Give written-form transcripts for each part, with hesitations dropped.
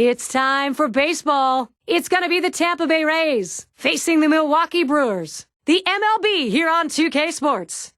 It's time for baseball. It's going to be the Tampa Bay Rays facing the Milwaukee Brewers. The MLB here on 2K Sports.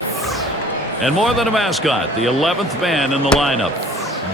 And more than a mascot, the 11th man in the lineup,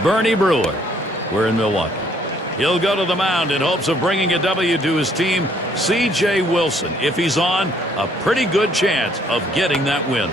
Bernie Brewer. We're in Milwaukee. He'll go to the mound in hopes of bringing a W to his team, C.J. Wilson. If he's on, a pretty good chance of getting that win.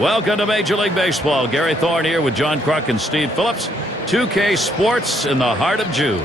Welcome to Major League Baseball. Gary Thorne here with John Kruk and Steve Phillips. 2K Sports in the heart of June.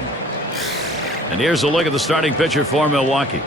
And here's a look at the starting pitcher for Milwaukee.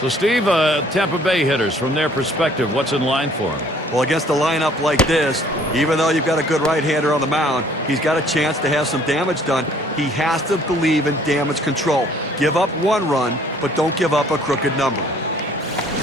So, Steve, Tampa Bay hitters, from their perspective, what's in line for them? Well, against a lineup like this, even though you've got a good right-hander on the mound, he's got a chance to have some damage done. He has to believe in damage control. Give up one run, but don't give up a crooked number.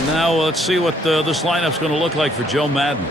Now let's see what this lineup's going to look like for Joe Madden.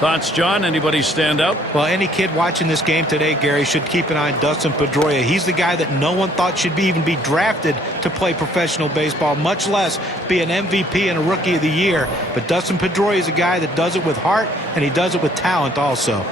Thoughts, John? Anybody stand out? Well, any kid watching this game today, Gary, should keep an eye on Dustin Pedroia. He's the guy that no one thought should even be drafted to play professional baseball, much less be an MVP and a Rookie of the Year. But Dustin Pedroia is a guy that does it with heart, and he does it with talent also.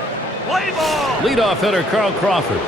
Play ball! Leadoff hitter Carl Crawford.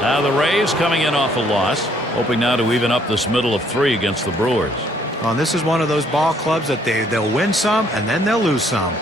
Now the Rays coming in off a loss, hoping now to even up this middle of 3 against the Brewers. Well, this is one of those ball clubs that they'll win some, and then they'll lose some.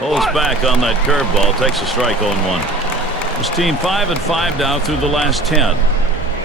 Pulls back on that curveball, takes a strike 0-1. This team 5-5 now through the last 10.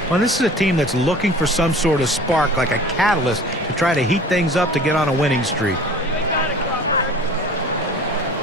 Well, this is a team that's looking for some sort of spark, like a catalyst, to try to heat things up to get on a winning streak.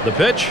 The pitch.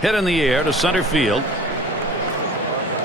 Hit in the air to center field.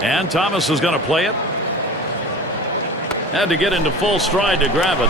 And Thomas is going to play it. Had to get into full stride to grab it.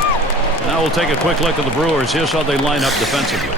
Now we'll take a quick look at the Brewers. Here's how they line up defensively.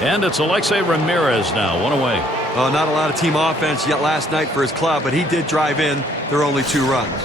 And it's Alexei Ramirez now, one away. Not a lot of team offense yet last night for his club, but he did drive in. There are only 2 runs.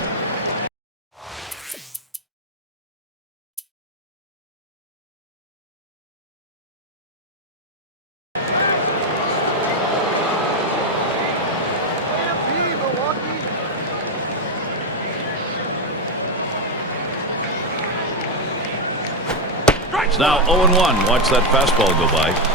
It's now 0-1. Watch that fastball go by.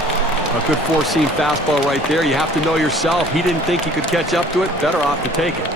A good four-seam fastball right there. You have to know yourself. He didn't think he could catch up to it. Better off to take it.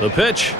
The pitch.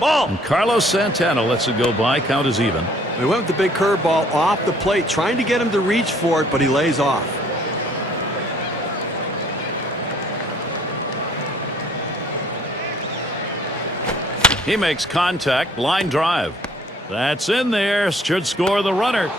Ball. And Carlos Santana lets it go by. Count is even. They went with the big curveball off the plate, trying to get him to reach for it, but he lays off. He makes contact. Line drive. That's in there. Should score the runner.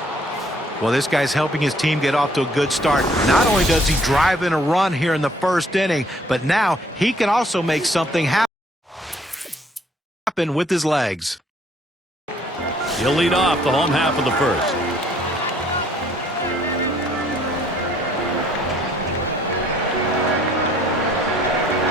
Well, this guy's helping his team get off to a good start. Not only does he drive in a run here in the first inning, but now he can also make something happen with his legs. He'll lead off the home half of the first.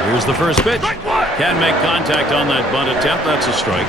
Here's the first pitch. Can make contact on that bunt attempt. That's a strike.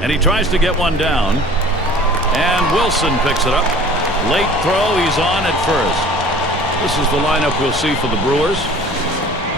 And he tries to get one down. And Wilson picks it up. Late throw. He's on at first. This is the lineup we'll see for the Brewers.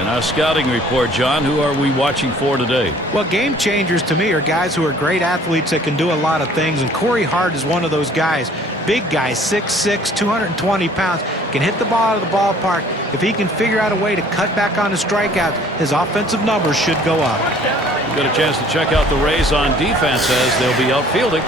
In our scouting report, John, who are we watching for today? Well, game changers to me are guys who are great athletes that can do a lot of things, and Corey Hart is one of those guys. Big guy, 6'6", 220 pounds, can hit the ball out of the ballpark. If he can figure out a way to cut back on his strikeouts, his offensive numbers should go up. We've got a chance to check out the Rays on defense as they'll be outfielding.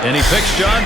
Any picks, John?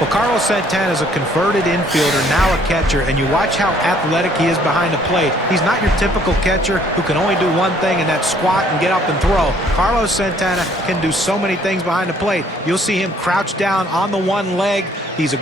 Well, Carlos Santana is a converted infielder, now a catcher, and you watch how athletic he is behind the plate. He's not your typical catcher who can only do one thing, and that's squat and get up and throw. Carlos Santana can do so many things behind the plate. You'll see him crouch down on the one leg. He's a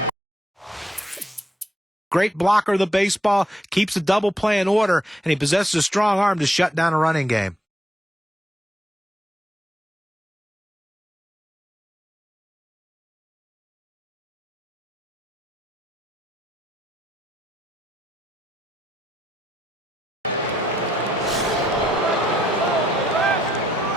great blocker of the baseball, keeps the double play in order, and he possesses a strong arm to shut down a running game.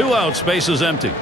2 outs, bases empty.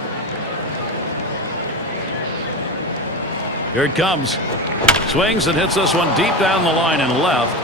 Here it comes. Swings and hits this one deep down the line and left.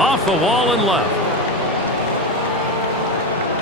Off the wall and left.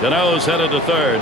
Cano's headed to third.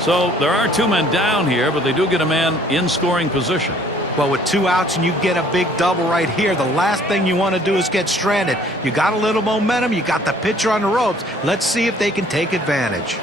So there are 2 men down here, but they do get a man in scoring position. Well, with 2 outs and you get a big double right here, the last thing you want to do is get stranded. You got a little momentum. You got the pitcher on the ropes. Let's see if they can take advantage.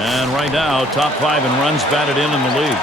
And right now, top 5 in runs batted in the league.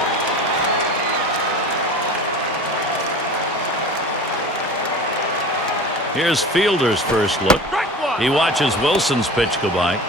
Here's Fielder's first look. He watches Wilson's pitch go by.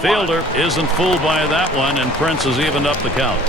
Fielder isn't fooled by that one, and Prince has evened up the count.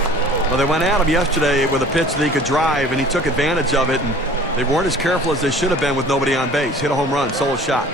Well, they went at him yesterday with a pitch that he could drive, and he took advantage of it, and they weren't as careful as they should have been with nobody on base. Hit a home run, solo shot.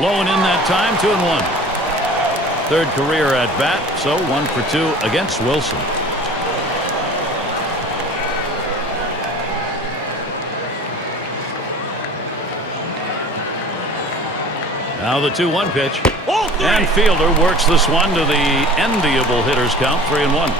Low and in that time, 2-1. Third career at bat, so 1 for 2 against Wilson. Now the 2-1 pitch. And Fielder works this one to the enviable hitter's count, 3-1.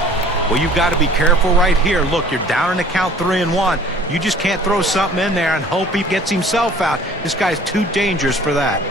Well, you've got to be careful right here. Look, you're down in the count 3-1. You just can't throw something in there and hope he gets himself out. This guy's too dangerous for that.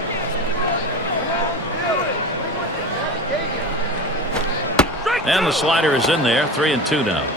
And the slider is in there, 3-2 now.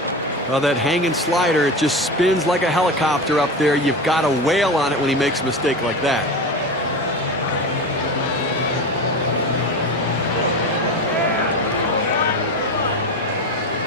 Well, that hanging slider, it just spins like a helicopter up there. You've got to wail on it when he makes a mistake like that.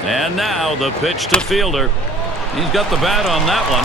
And now the pitch to Fielder. He's got the bat on that one.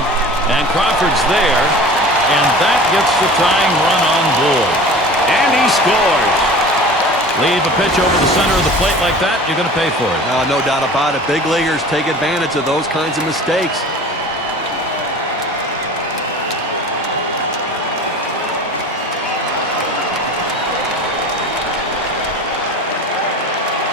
And Crawford's there. And that gets the tying run on board. And he scores. Leave a pitch over the center of the plate like that, you're going to pay for it. No doubt about it. Big leaguers take advantage of those kinds of mistakes.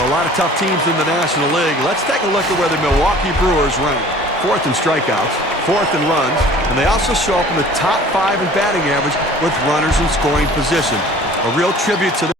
A lot of tough teams in the National League. Let's take a look at where the Milwaukee Brewers rank. 4th in strikeouts, 4th in runs, and they also show up in the top 5 in batting average with runners in scoring position. A real tribute to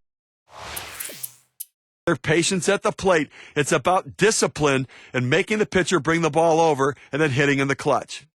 their patience at the plate. It's about discipline and making the pitcher bring the ball over and then hitting in the clutch.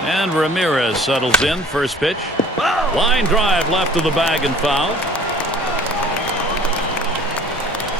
And Ramirez settles in. First pitch. Line drive left of the bag and foul.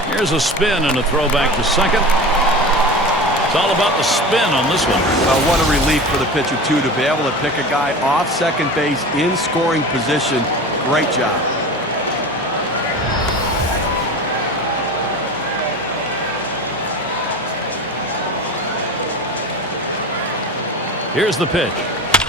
Here's a spin and a throw back to second. It's all about the spin on this one. What a relief for the pitcher, too, to be able to pick a guy off second base in scoring position. Great job. Here's the pitch.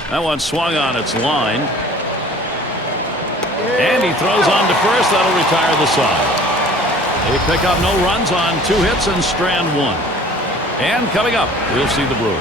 That one swung on its line. And he throws on to first. That'll retire the side. They pick up no runs on 2 hits and strand 1. And coming up, we'll see the Brewers.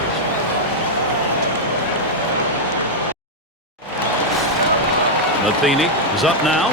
Matheny is up now.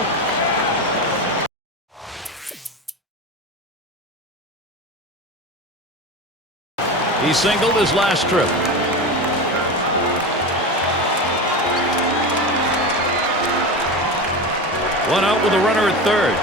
He singled his last trip. One out with a runner at third.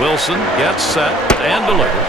Wilson gets set and delivers.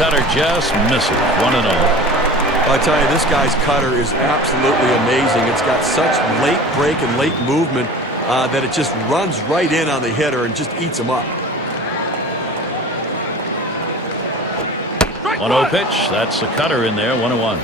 Cutter just misses. 1-0. I tell you, this guy's cutter is absolutely amazing. It's got such late break and late movement that it just runs right in on the hitter and just eats him up. 1-0 pitch. That's a cutter in there. 1-1.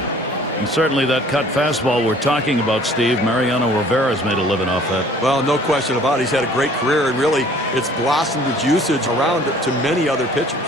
And certainly that cut fastball we're talking about, Steve, Mariano Rivera's made a living off that. Well, no question about it. He's had a great career, and really it's blossomed its usage around to many other pitchers.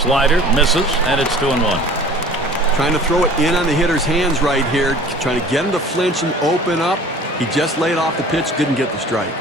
Slider misses, and it's 2-1. Trying to throw it in on the hitter's hands right here, trying to get him to flinch and open up. He just laid off the pitch, didn't get the strike.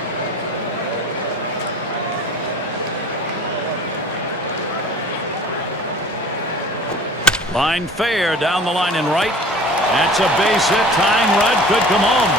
Line fair down the line and right. That's a base hit. Tying run could come home.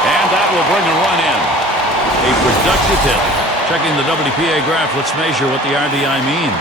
And that will bring a run in. A productive hit. Checking the WPA graph, let's measure what the RBI means.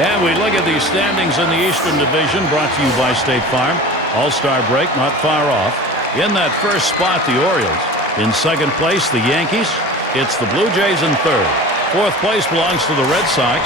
And we look at the standings in the Eastern Division, brought to you by State Farm. All-Star break not far off. In that first spot, the Orioles. In second place, the Yankees. It's the Blue Jays in third. Fourth place belongs to the Red Sox.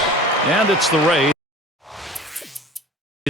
And it's the Rays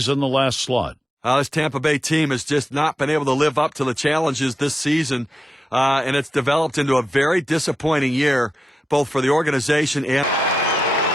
in the last slot. This Tampa Bay team has just not been able to live up to the challenges this season, and it's developed into a very disappointing year, both for the organization and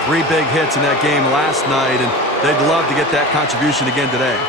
3 big hits in that game last night, and they'd love to get that contribution again today.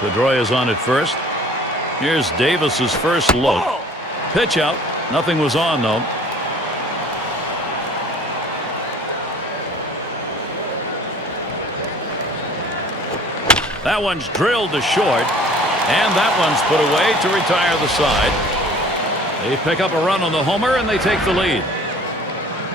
Pedroia's on at first. Here's Davis's first look. Pitch out. Nothing was on, though. That one's drilled to short, and that one's put away to retire the side. They pick up a run on the homer, and they take the lead.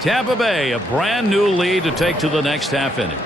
Tampa Bay, a brand new lead to take to the next half inning.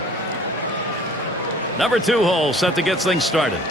Number 2 hole set to get things started.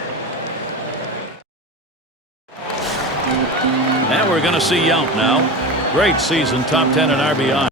And we're going to see Yount now. Great season, top 10 in RBI.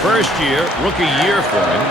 First year, rookie year for him.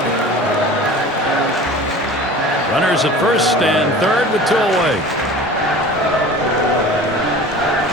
Runners at first stand third with 2 away.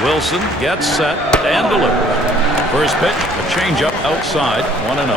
Wilson gets set and delivers. First pitch, a changeup outside, 1-0.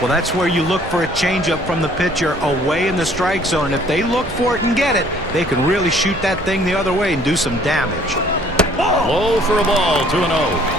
Well, that's where you look for a changeup from the pitcher away in the strike zone. If they look for it and get it, they can really shoot that thing the other way and do some damage. Low for a ball, 2-0.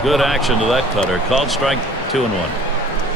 Good action to that cutter. Called strike, 2-1.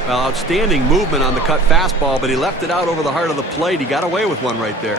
Well, outstanding movement on the cut fastball, but he left it out over the heart of the plate. He got away with one right there.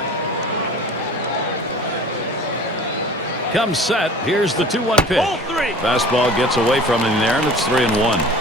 Comes set. Here's the 2-1 pitch. Fastball gets away from him there, and it's 3-1.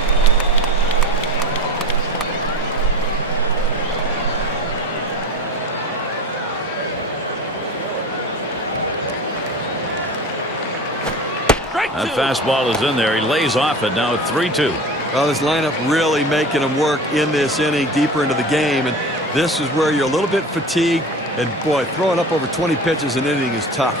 That fastball is in there. He lays off it. Now at 3-2. Well, this lineup really making him work in this inning deeper into the game, and this is where you're a little bit fatigued, and boy, throwing up over 20 pitches an inning is tough.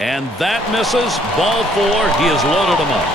And that misses. Ball 4. He has loaded them up.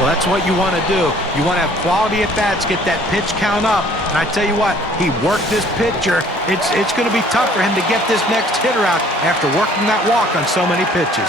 Well, that's what you want to do. You want to have quality at-bats, get that pitch count up. And I tell you what, he worked this pitcher. It's going to be tough for him to get this next hitter out after working that walk on so many pitches.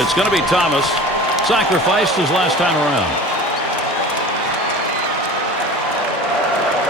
It's going to be Thomas. Sacrificed his last time around.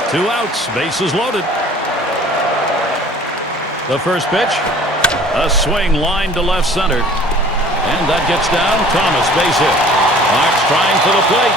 2 outs. Bases loaded. The first pitch. A swing line to left center. And that gets down. Thomas, base hit. Hart's trying for the plate.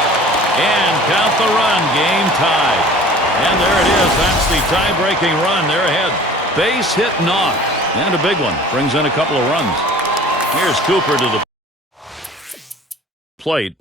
And count the run. Game tied. And there it is. That's the tie-breaking run. They're ahead. Base hit knock. And a big one. Brings in a couple of runs. Here's Cooper to the plate.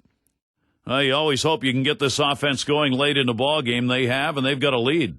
You always hope you can get this offense going late in the ball game. They have, and they've got a lead.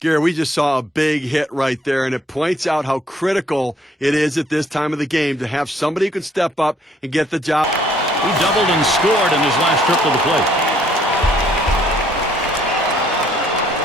Gary, we just saw a big hit right there, and it points out how critical it is at this time of the game to have somebody who can step up and get the job. He doubled and scored in his last trip to the plate.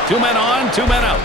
2 men on, 2 men out.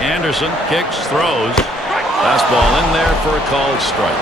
Anderson kicks, throws. Fastball in there for a called strike.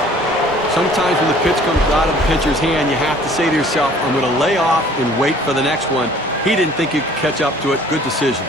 Sometimes when the pitch comes out of the pitcher's hand, you have to say to yourself, I'm going to lay off and wait for the next one. He didn't think he could catch up to it. Good decision.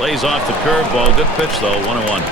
Lays off the curveball. Good pitch, though. 1-1.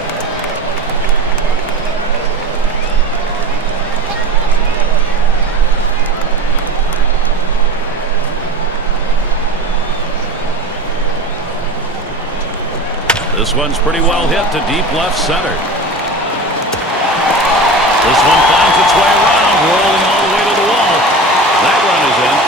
This one's pretty well hit to deep left center. This one finds its way around, rolling all the way to the wall. That run is in.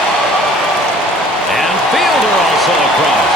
And fielder also across.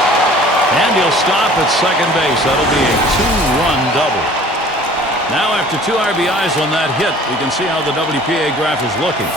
And he'll stop at second base. That'll be a 2-run double. Now after 2 RBIs on that hit, we can see how the WPA graph is looking.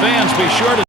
Fans, be sure to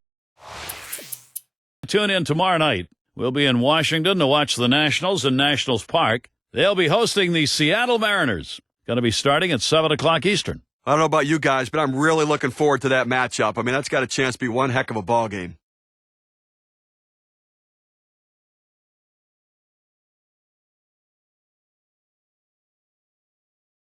tune in tomorrow night. We'll be in Washington to watch the Nationals in Nationals Park. They'll be hosting the Seattle Mariners. Going to be starting at 7 o'clock Eastern. I don't know about you guys, but I'm really looking forward to that matchup. I mean, that's got a chance to be one heck of a ball game.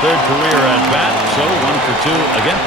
Third career at bat, so 1 for 2 again.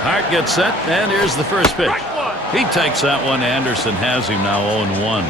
Hart gets set, and here's the first pitch. He takes that one. Anderson has him now 0-1.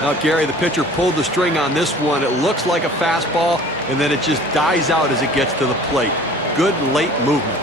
Now, Gary, the pitcher pulled the string on this one. It looks like a fastball, and then it just dies out as it gets to the plate. Good late movement.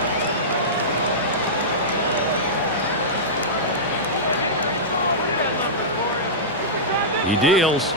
He deals.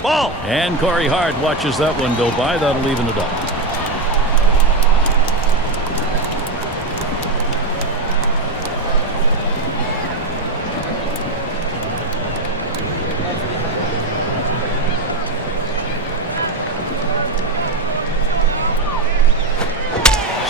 Ball. And Corey Hart watches that one go by. That'll even it up.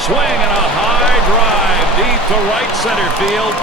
Swing and a high drive deep to right center field.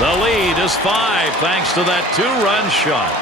The lead is 5 thanks to that 2-run shot.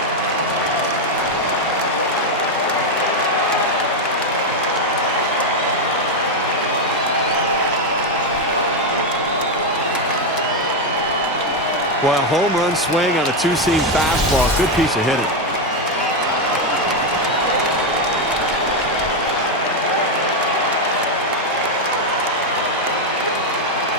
Boy, a home run swing on a 2-seam fastball. Good piece of hitting.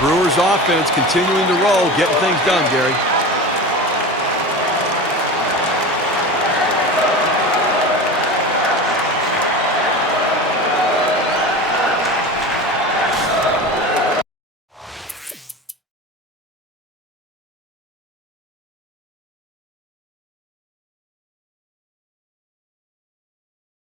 Brewers offense continuing to roll, getting things done, Gary.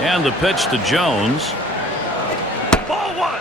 And the pitch to Jones. Ball 1.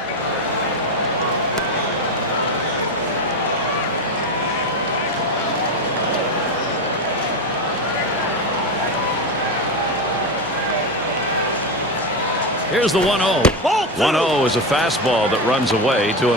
Here's the 1-0. 1-0 is a fastball that runs away. 2-0.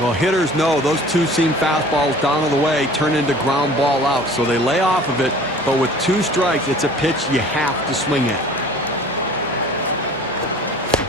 Well, hitters know those 2-seam fastballs down on the way turn into ground ball out, so they lay off of it. But with 2 strikes, it's a pitch you have to swing at.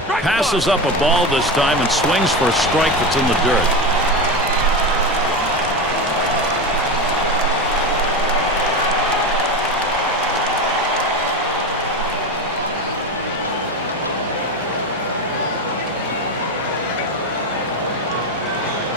Passes up a ball this time and swings for a strike that's in the dirt.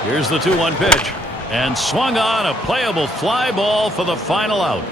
Here's the 2-1 pitch. And swung on a playable fly ball for the final out.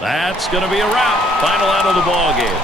That's going to be a wrap. Final out of the ball game.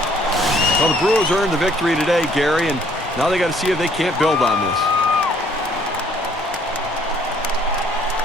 Well, the Brewers earned the victory today, Gary, and now they got to see if they can't build on this.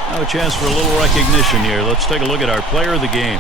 Now a chance for a little recognition here. Let's take a look at our player of the game.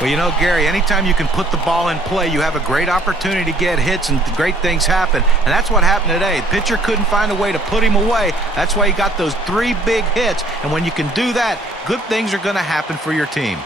Well, you know, Gary, anytime you can put the ball in play, you have a great opportunity to get hits and great things happen. And that's what happened today. The pitcher couldn't find a way to put him away. That's why he got those 3 big hits. And when you can do that, good things are going to happen for your team.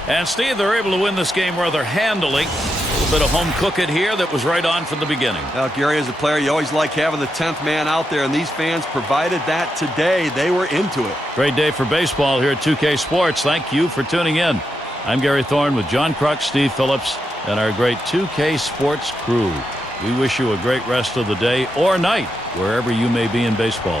And Steve, they're able to win this game rather handily. A little bit of home cook it here that was right on from the beginning. Now, Gary, as a player, you always like having the 10th man out there, and these fans provided that today. They were into it. Great day for baseball here at 2K Sports. Thank you for tuning in. I'm Gary Thorne with John Kruk, Steve Phillips, and our great 2K Sports crew. We wish you a great rest of the day or night, wherever you may be in baseball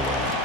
land.